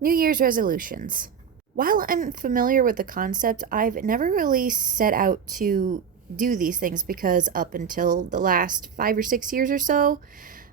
New Year's resolutions. While I'm familiar with the concept, I've never really set out to do these things because up until the last 5 or 6 years or so,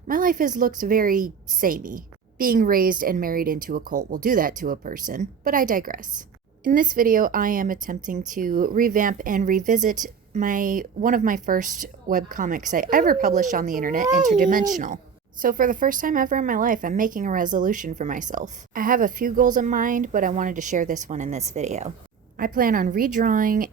my life has looked very samey. Being raised and married into a cult will do that to a person, but I digress. In this video, I am attempting to revamp and revisit one of my first webcomics I ever published on the internet, Interdimensional. So for the first time ever in my life, I'm making a resolution for myself. I have a few goals in mind, but I wanted to share this one in this video. I plan on redrawing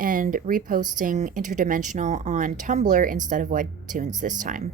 and reposting Interdimensional on Tumblr instead of Webtoons this time.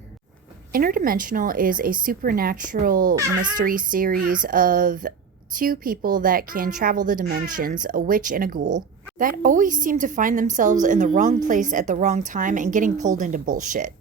Interdimensional is a supernatural mystery series of two people that can travel the dimensions, a witch and a ghoul, that always seem to find themselves in the wrong place at the wrong time and getting pulled into bullshit.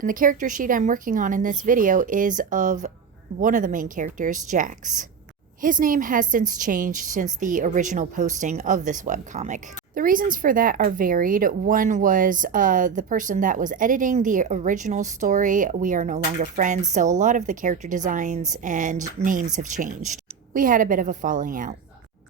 And the character sheet I'm working on in this video is of one of the main characters, Jax. His name has since changed since the original posting of this webcomic. The reasons for that are varied. One was the person that was editing the original story. We are no longer friends, so a lot of the character designs and names have changed. We had a bit of a falling out.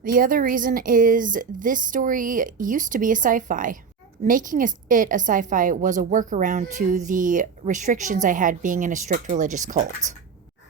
The other reason is this story used to be a sci-fi. Making it a sci-fi was a workaround to the restrictions I had being in a strict religious cult.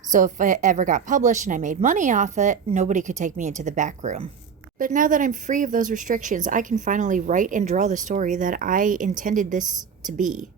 So if it ever got published and I made money off it, nobody could take me into the back room. But now that I'm free of those restrictions, I can finally write and draw the story that I intended this to be.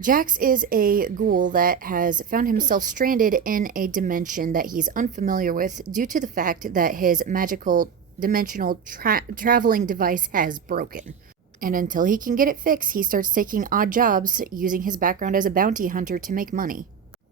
Jax is a ghoul that has found himself stranded in a dimension that he's unfamiliar with due to the fact that his magical dimensional traveling device has broken. And until he can get it fixed, he starts taking odd jobs using his background as a bounty hunter to make money.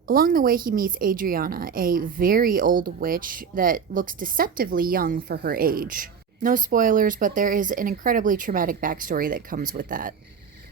Along the way, he meets Adriana, a very old witch that looks deceptively young for her age. No spoilers, but there is an incredibly traumatic backstory that comes with that,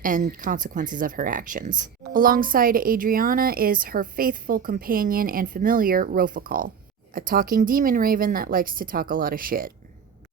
and consequences of her actions. Alongside Adriana is her faithful companion and familiar, Rofakal, a talking demon raven that likes to talk a lot of shit.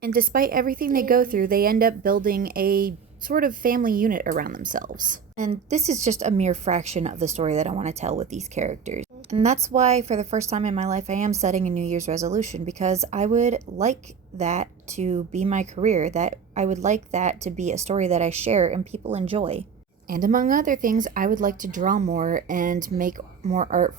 And despite everything they go through, they end up building a sort of family unit around themselves. And this is just a mere fraction of the story that I want to tell with these characters. And that's why, for the first time in my life, I am setting a New Year's resolution, because I would like that to be my career, that I would like that to be a story that I share and people enjoy. And among other things, I would like to draw more and make more art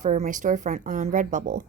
for my storefront on Redbubble.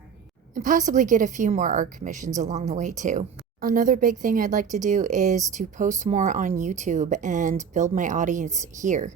And possibly get a few more art commissions along the way too. Another big thing I'd like to do is to post more on YouTube and build my audience here.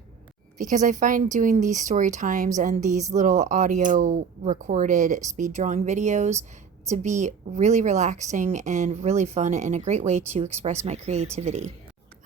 Because I find doing these story times and these little audio recorded speed drawing videos to be really relaxing and really fun and a great way to express my creativity.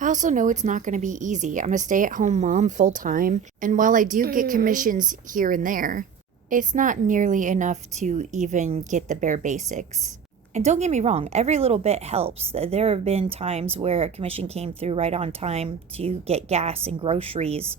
I also know it's not going to be easy. I'm a stay-at-home mom full-time, and while I do get commissions here and there, it's not nearly enough to even get the bare basics. And don't get me wrong, every little bit helps. There have been times where a commission came through right on time to get gas and groceries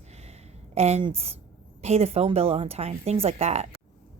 and pay the phone bill on time, things like that.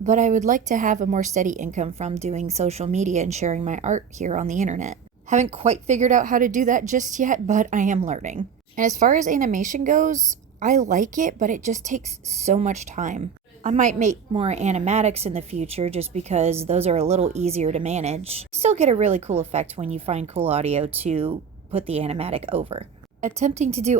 But I would like to have a more steady income from doing social media and sharing my art here on the internet. Haven't quite figured out how to do that just yet, but I am learning. And as far as animation goes, I like it, but it just takes so much time. I might make more animatics in the future just because those are a little easier to manage. Still get a really cool effect when you find cool audio to put the animatic over. Attempting to do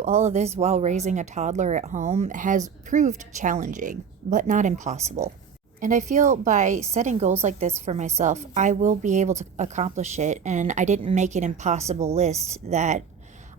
all of this while raising a toddler at home has proved challenging, but not impossible. And I feel by setting goals like this for myself, I will be able to accomplish it, and I didn't make an impossible list that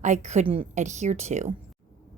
I couldn't adhere to.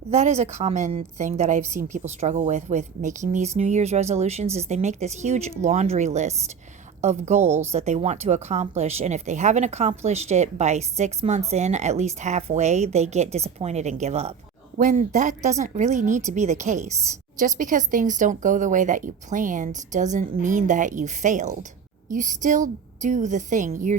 That is a common thing that I've seen people struggle with making these New Year's resolutions, is they make this huge laundry list of goals that they want to accomplish, and if they haven't accomplished it by 6 months in, at least halfway, they get disappointed and give up. When that doesn't really need to be the case. Just because things don't go the way that you planned doesn't mean that you failed. You still do the thing. You're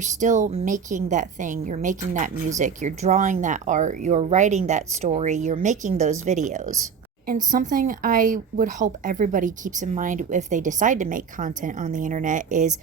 still making that thing. You're making that music. You're drawing that art. You're writing that story. You're making those videos. And something I would hope everybody keeps in mind if they decide to make content on the internet is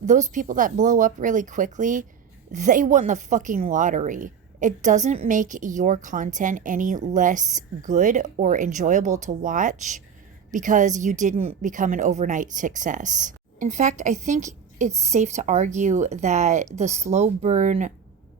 those people that blow up really quickly, they won the fucking lottery. It doesn't make your content any less good or enjoyable to watch because you didn't become an overnight success. In fact, I think it's safe to argue that the slow burn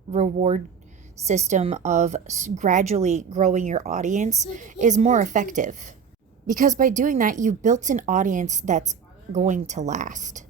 reward system of gradually growing your audience is more effective. Because by doing that, you built an audience that's going to last.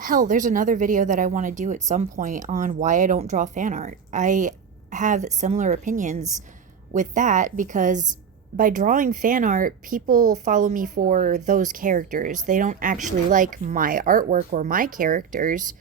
Hell, there's another video that I want to do at some point on why I don't draw fan art. I have similar opinions with that because by drawing fan art, people follow me for those characters. They don't actually like my artwork or my characters.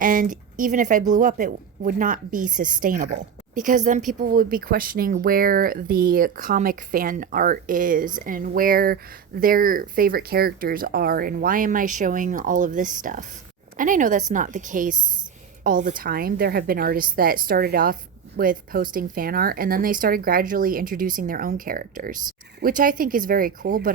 And even if I blew up, it would not be sustainable. Because then people would be questioning where the comic fan art is and where their favorite characters are and why am I showing all of this stuff. And I know that's not the case all the time. There have been artists that started off with posting fan art and then they started gradually introducing their own characters, which I think is very cool, but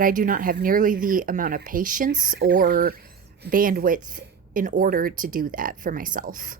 I do not have nearly the amount of patience or bandwidth in order to do that for myself.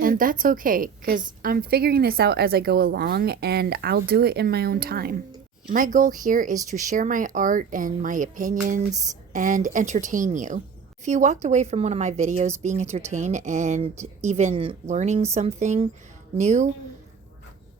And that's okay, because I'm figuring this out as I go along, and I'll do it in my own time. My goal here is to share my art and my opinions and entertain you. If you walked away from one of my videos being entertained and even learning something new,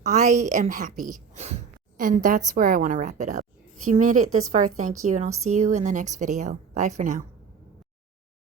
I am happy. And that's where I want to wrap it up. If you made it this far, thank you, and I'll see you in the next video. Bye for now.